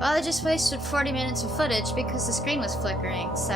Well, I just wasted 40 minutes of footage because the screen was flickering, so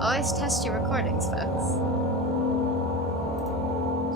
always test your recordings, folks.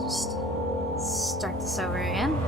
Just start this over again.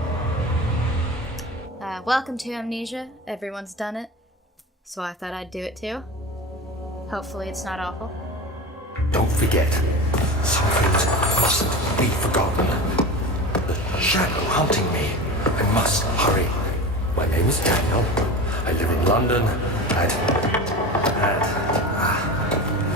Welcome to Amnesia. Everyone's done it, so I thought I'd do it too. Hopefully it's not awful. Don't forget, some things mustn't be forgotten. The shadow hunting me. I must hurry. My name is Daniel. I live in London at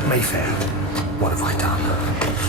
Mayfair. What have I done?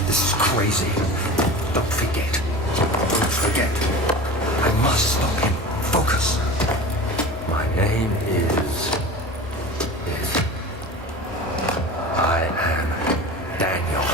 This is crazy. Don't forget. Don't forget. I must stop him. Focus. My name is I am Daniel.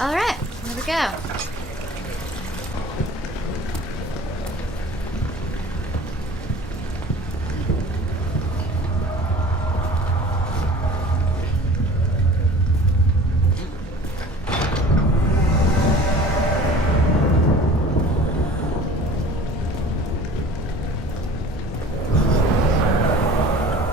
Alright, here we go.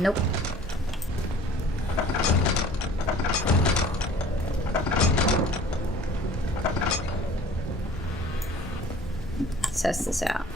Nope. Test this out.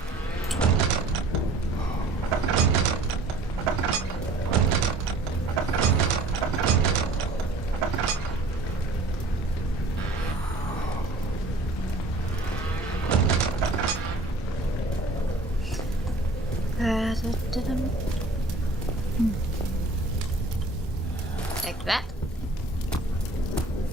Take that.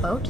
Boat?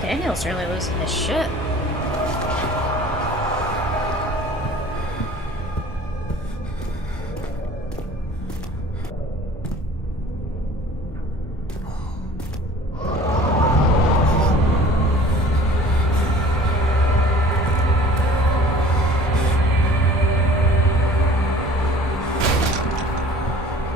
Daniel's really losing his shit.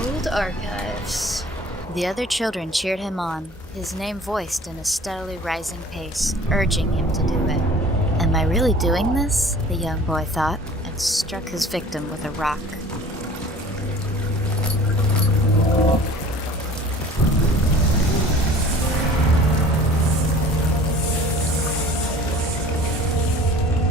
Old archives. The other children cheered him on, his name voiced in a steadily rising pace, urging him to do it. Am I really doing this? The young boy thought, and struck his victim with a rock.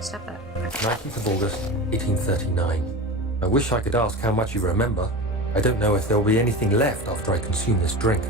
Stop that. 19th of August, 1839. I wish I could ask how much you remember. I don't know if there will be anything left after I consume this drink.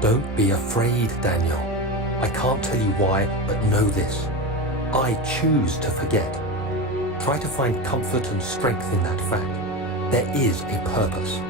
Don't be afraid, Daniel. I can't tell you why, but know this. I choose to forget. Try to find comfort and strength in that fact. There is a purpose.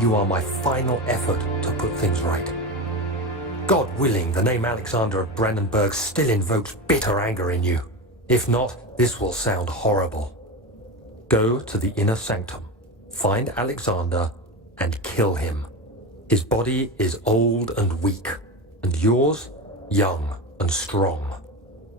You are my final effort to put things right. God willing, the name Alexander of Brandenburg still invokes bitter anger in you. If not, this will sound horrible. Go to the inner sanctum, find Alexander, and kill him. His body is old and weak, and yours, young and strong.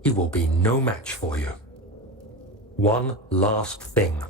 He will be no match for you. One last thing.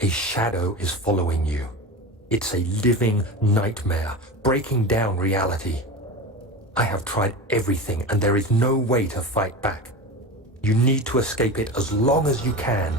A shadow is following you. It's a living nightmare, breaking down reality. I have tried everything, and there is no way to fight back. You need to escape it as long as you can.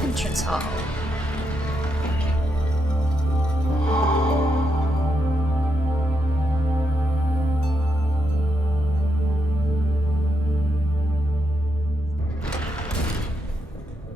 Entrance hall.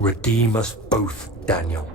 Redeem us both, Daniel.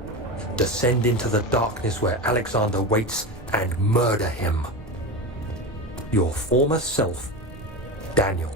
Descend into the darkness where Alexander waits and murder him. Your former self, Daniel.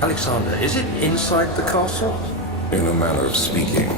Alexander, is it inside the castle? In a manner of speaking.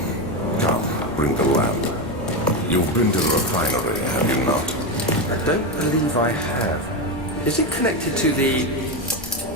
Come, bring the lamp. You've been to the refinery, have you not? I don't believe I have. Is it connected to the...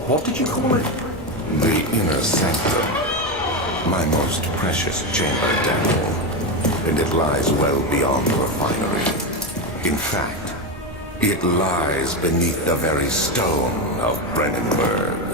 what did you call it? The inner sanctum. My most precious chamber, Daniel. And it lies well beyond the refinery. In fact, it lies beneath the very stone of Brennenburg.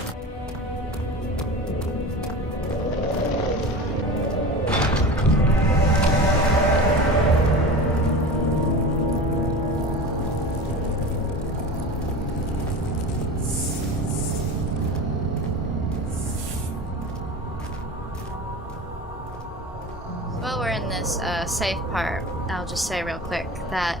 While we're in this safe part, I'll just say real quick that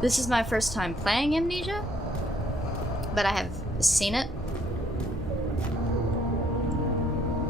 this is my first time playing Amnesia, but I have seen it.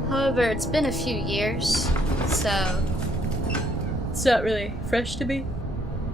However, it's been a few years, so it's not really fresh to me.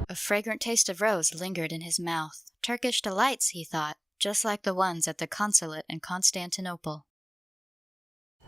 A fragrant taste of rose lingered in his mouth. Turkish delights, he thought, just like the ones at the consulate in Constantinople.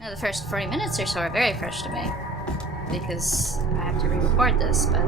Now, the first 40 minutes or so are very fresh to me, because I have to re-record this, but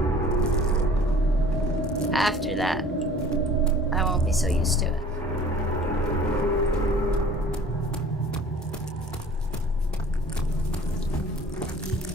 after that, I won't be so used to it.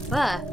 But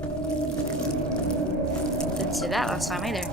didn't see that last time either.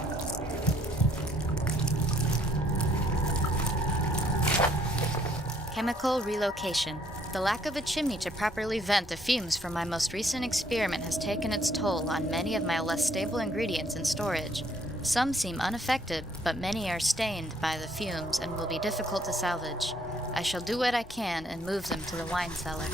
Chemical relocation. The lack of a chimney to properly vent the fumes from my most recent experiment has taken its toll on many of my less stable ingredients in storage. Some seem unaffected, but many are stained by the fumes and will be difficult to salvage. I shall do what I can and move them to the wine cellar.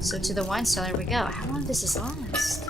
So to the wine cellar we go. How long does this last?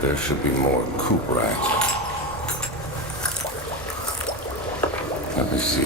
There should be more coop racks. Let me see.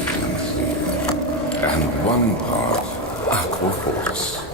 And one part aquaforce.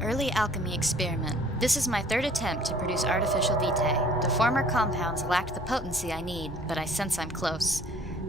Early alchemy experiment. This is my third attempt to produce artificial vitae. The former compounds lacked the potency I need, but I sense I'm close.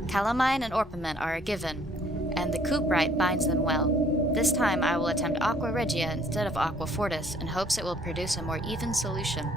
Calamine and orpiment are a given, and the cuprite binds them well. This time I will attempt aqua regia instead of aqua fortis in hopes it will produce a more even solution.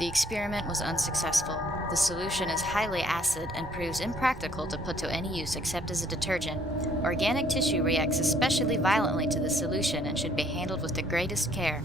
The experiment was unsuccessful. The solution is highly acid and proves impractical to put to any use except as a detergent. Organic tissue reacts especially violently to the solution and should be handled with the greatest care.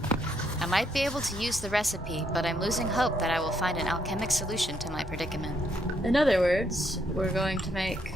I might be able to use the recipe, but I'm losing hope that I will find an alchemic solution to my predicament. In other words, we're going to make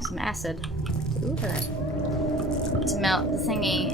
some acid to melt the thingy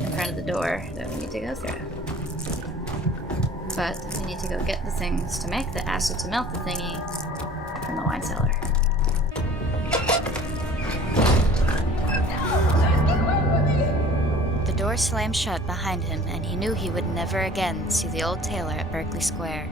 in front of the door that we need to go through. But we need to go get the things to make the acid to melt the thingy from the wine cellar. The door slammed shut behind him, and he knew he would never again see the old tailor at Berkeley Square.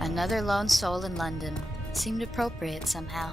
Another lone soul in London. Seemed appropriate somehow.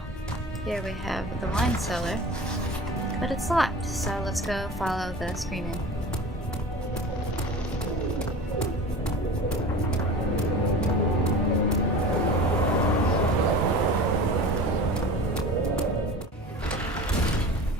Here we have the wine cellar, but it's locked, so let's go follow the screaming.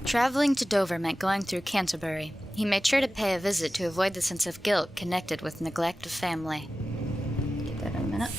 Traveling to Dover meant going through Canterbury. He made sure to pay a visit to avoid the sense of guilt connected with neglect of family. Get that in a minute.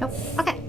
Nope. Okay.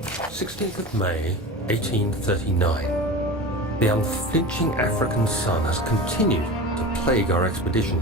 16th of May, 1839. The unflinching African sun has continued to plague our expedition,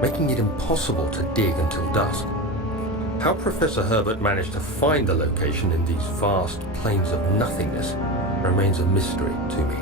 making it impossible to dig until dusk. How Professor Herbert managed to find the location in these vast plains of nothingness remains a mystery to me.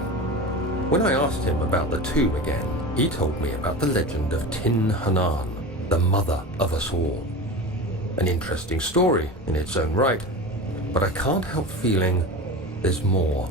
When I asked him about the tomb again, he told me about the legend of Tin Hanan, the mother of us all. An interesting story in its own right, but I can't help feeling there's more.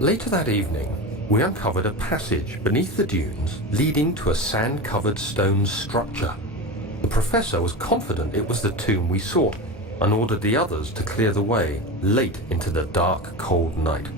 Later that evening, we uncovered a passage beneath the dunes leading to a sand-covered stone structure. The professor was confident it was the tomb we sought and ordered the others to clear the way late into the dark, cold night.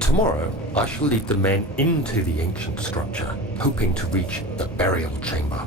Tomorrow, I shall lead the men into the ancient structure, hoping to reach the burial chamber.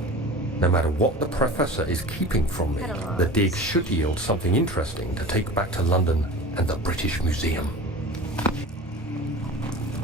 No matter what the professor is keeping from me, the dig should yield something interesting to take back to London and the British Museum.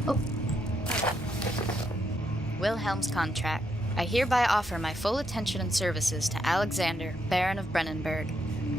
Oh. Wilhelm's contract. I hereby offer my full attention and services to Alexander, Baron of Brennenburg.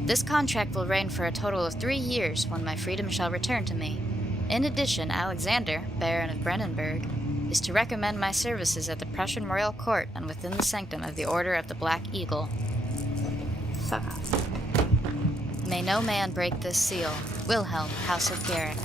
This contract will reign for a total of 3 years when my freedom shall return to me. In addition, Alexander, Baron of Brennenburg, is to recommend my services at the Prussian Royal Court and within the sanctum of the Order of the Black Eagle. Fuck off. May no man break this seal. Wilhelm, House of Garrick.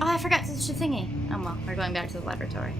Oh, I forgot to do the thingy. Oh well, we're going back to the laboratory.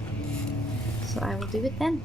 So I will do it then.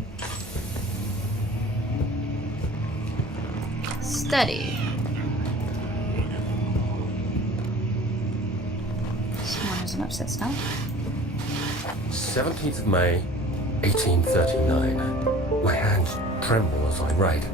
Study. Someone has an upset stomach. 17th of May, 1839. My hands tremble as I write.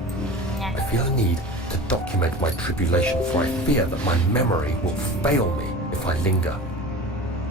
I feel a need to document my tribulation, for I fear that my memory will fail me if I linger.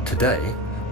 Today,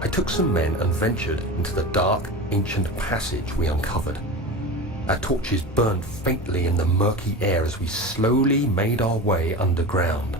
I took some men and ventured into the dark, ancient passage we uncovered. Our torches burned faintly in the murky air as we slowly made our way underground.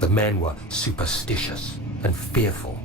The men were superstitious and fearful.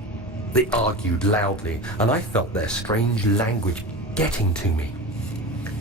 They argued loudly, and I felt their strange language getting to me.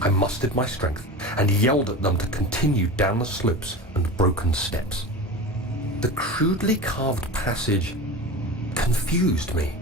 I mustered my strength and yelled at them to continue down the slopes and broken steps. The crudely carved passage confused me.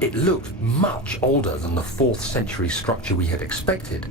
It looked much older than the 4th century structure we had expected.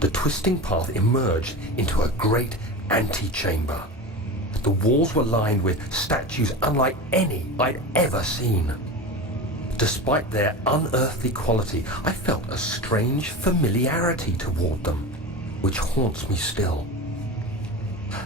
The twisting path emerged into a great antechamber. The walls were lined with statues unlike any I'd ever seen. Despite their unearthly quality, I felt a strange familiarity toward them, which haunts me still.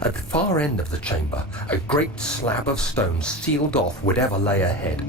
At the far end of the chamber, a great slab of stone sealed off whatever lay ahead.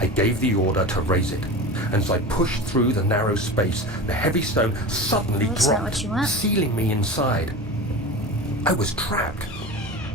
I gave the order to raise it, and as I pushed through the narrow space, the heavy stone suddenly That's not what dropped, you want. sealing me inside. I was trapped.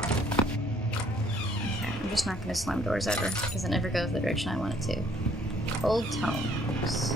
Okay, I'm just not going to slam doors ever, because it never goes the direction I want it to. Old tomes.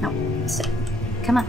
No, sit. Come on.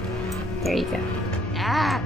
There you go. Ah!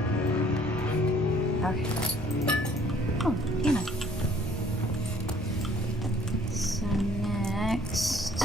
Okay. Oh, piano. So next...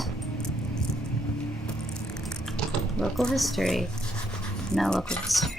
Local history. No local history.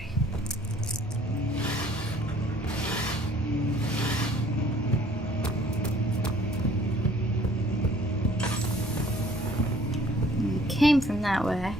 We came from that way.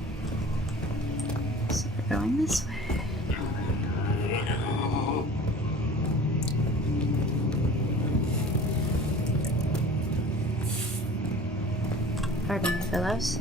So we're going this way. Pardon me, fellows.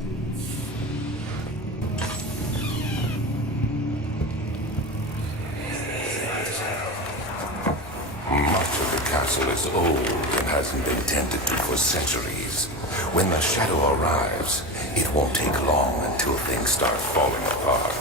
Much of the castle is old and hasn't been tended to for centuries. When the shadow arrives, it won't take long until things start falling apart.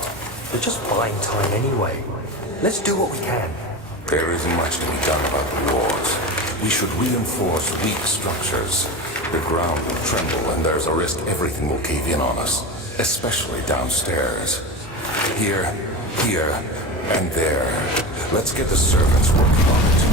We're just buying time anyway. Let's do what we can. There isn't much to be done about the walls. We should reinforce weak structures. The ground will tremble, and there's a risk everything will cave in on us, especially downstairs. Here, and there. Let's get the servants working on it.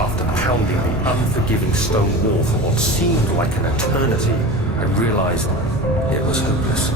After pounding the unforgiving stone wall for what seemed like an eternity, I realized it was hopeless.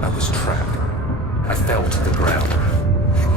I was trapped. I fell to the ground,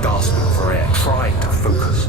gasping for air, trying to focus.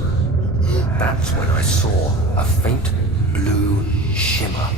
That's when I saw a faint blue shimmer.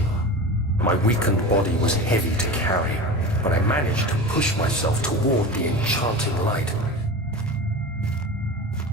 My weakened body was heavy to carry, but I managed to push myself toward the enchanting light.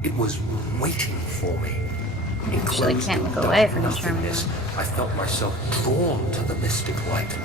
It was waiting for me. Actually can't look away from the nothingness, I felt myself drawn to the mystic light.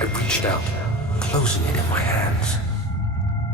I reached out, closing it in my hands.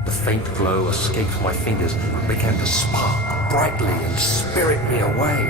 The faint glow escaped my fingers and began to spark brightly and spirit me away,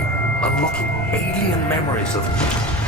unlocking alien memories of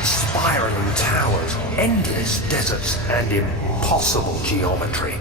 spiraling towers, endless deserts, and impossible geometry.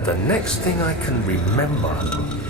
The next thing I can remember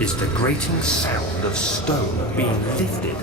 is the grating sound of stone being lifted,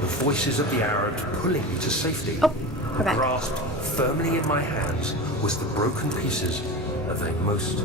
the voices of the Arabs pulling me to safety. We're back. Grasped firmly in my hands was the broken pieces of a most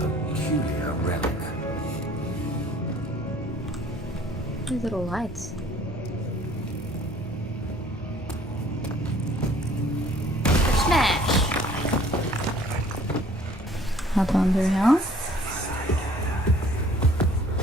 peculiar relic. These little lights. Smash! Hop on through here.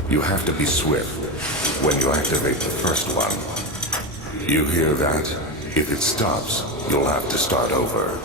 You have to be swift when you activate the first one. You hear that? If it stops, you'll have to start over.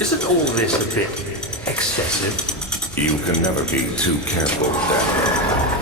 Isn't all this a bit excessive? You can never be too careful, Daniel.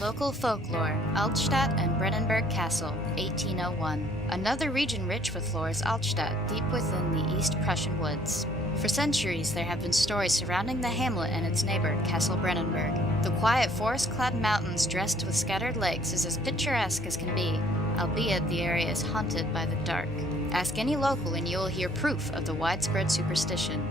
Local folklore, Altstadt and Brennenburg Castle, 1801. Another region rich with lore is Altstadt, deep within the East Prussian woods. For centuries, there have been stories surrounding the hamlet and its neighbor, Castle Brennenburg. The quiet forest-clad mountains dressed with scattered lakes is as picturesque as can be, albeit the area is haunted by the dark. Ask any local and you will hear proof of the widespread superstition.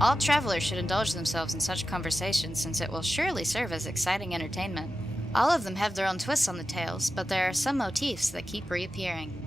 All travelers should indulge themselves in such conversations since it will surely serve as exciting entertainment. All of them have their own twists on the tales, but there are some motifs that keep reappearing.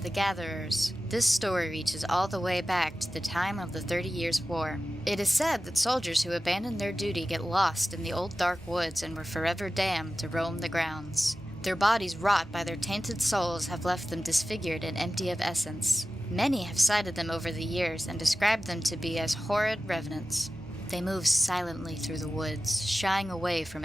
The Gatherers. This story reaches all the way back to the time of the 30 Years' War. It is said that soldiers who abandoned their duty get lost in the old dark woods and were forever damned to roam the grounds. Their bodies, wrought by their tainted souls, have left them disfigured and empty of essence. Many have cited them over the years and described them to be as horrid revenants. They move silently through the woods, shying away from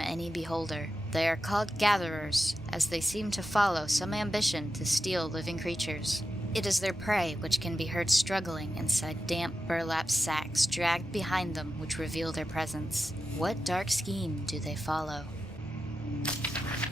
any beholder. They are called gatherers, as they seem to follow some ambition to steal living creatures. It is their prey which can be heard struggling inside damp burlap sacks dragged behind them which reveal their presence. What dark scheme do they follow?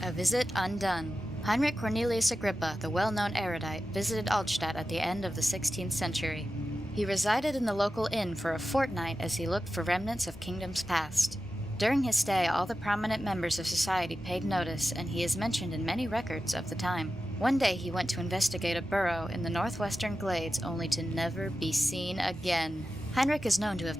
A visit undone. Heinrich Cornelius Agrippa, the well-known erudite, visited Altstadt at the end of the 16th century. He resided in the local inn for a fortnight as he looked for remnants of kingdoms past. During his stay, all the prominent members of society paid notice, and he is mentioned in many records of the time. One day he went to investigate a burrow in the northwestern glades, only to never be seen again. Heinrich is known to have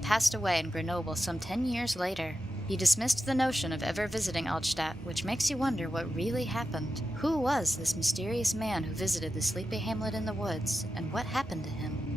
passed away in Grenoble some 10 years later. He dismissed the notion of ever visiting Altstadt, which makes you wonder what really happened. Who was this mysterious man who visited the sleepy hamlet in the woods, and what happened to him?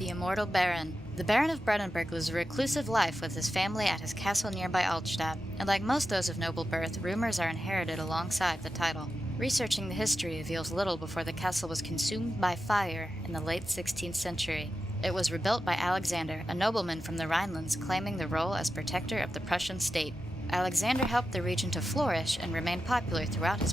The Immortal Baron. The Baron of Brennenburg lives a reclusive life with his family at his castle nearby Altstadt, and like most those of noble birth, rumors are inherited alongside the title. Researching the history reveals little before the castle was consumed by fire in the late 16th century. It was rebuilt by Alexander, a nobleman from the Rhinelands claiming the role as protector of the Prussian state. Alexander helped the region to flourish and remained popular throughout his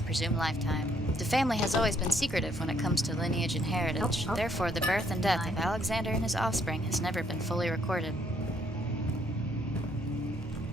presumed lifetime. The family has always been secretive when it comes to lineage and heritage. Therefore, the birth and death of Alexander and his offspring has never been fully recorded.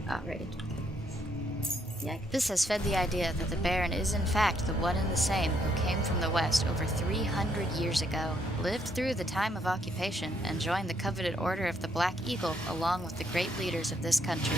Alright. This has fed the idea that the Baron is in fact the one and the same who came from the west over 300 years ago, lived through the time of occupation, and joined the coveted Order of the Black Eagle along with the great leaders of this country.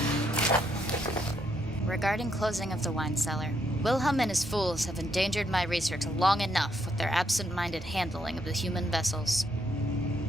Regarding closing of the Wine Cellar, Wilhelm and his fools have endangered my research long enough with their absent-minded handling of the human vessels.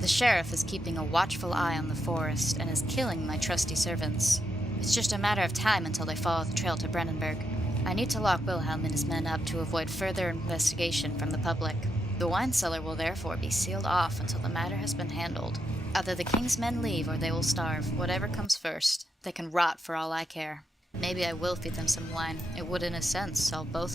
The sheriff is keeping a watchful eye on the forest and is killing my trusty servants. It's just a matter of time until they follow the trail to Brennenburg. I need to lock Wilhelm and his men up to avoid further investigation from the public. The Wine Cellar will therefore be sealed off until the matter has been handled. Either the king's men leave or they will starve. Whatever comes first. They can rot for all I care. Maybe I will feed them some wine. It would, in a sense, solve both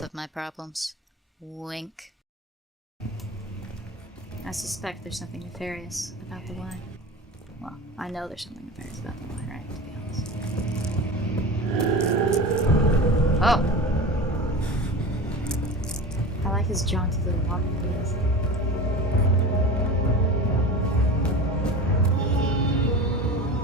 of my problems. Wink. I suspect there's something nefarious about the wine. Well, I know there's something nefarious about the wine, right, to be honest. Oh! I like his jaunty little walking pace.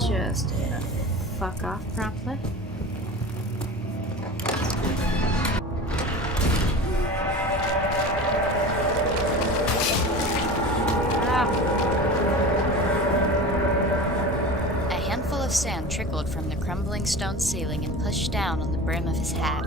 Just fuck off promptly. A handful of sand trickled from the crumbling stone ceiling and pushed down on the brim of his hat.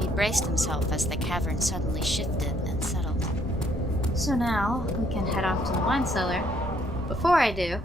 He braced himself as the cavern suddenly shifted and settled. So now we can head off to the wine cellar. Before I do,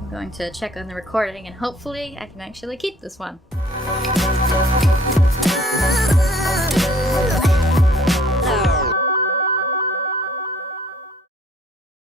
I'm going to check on the recording and hopefully I can actually keep this one.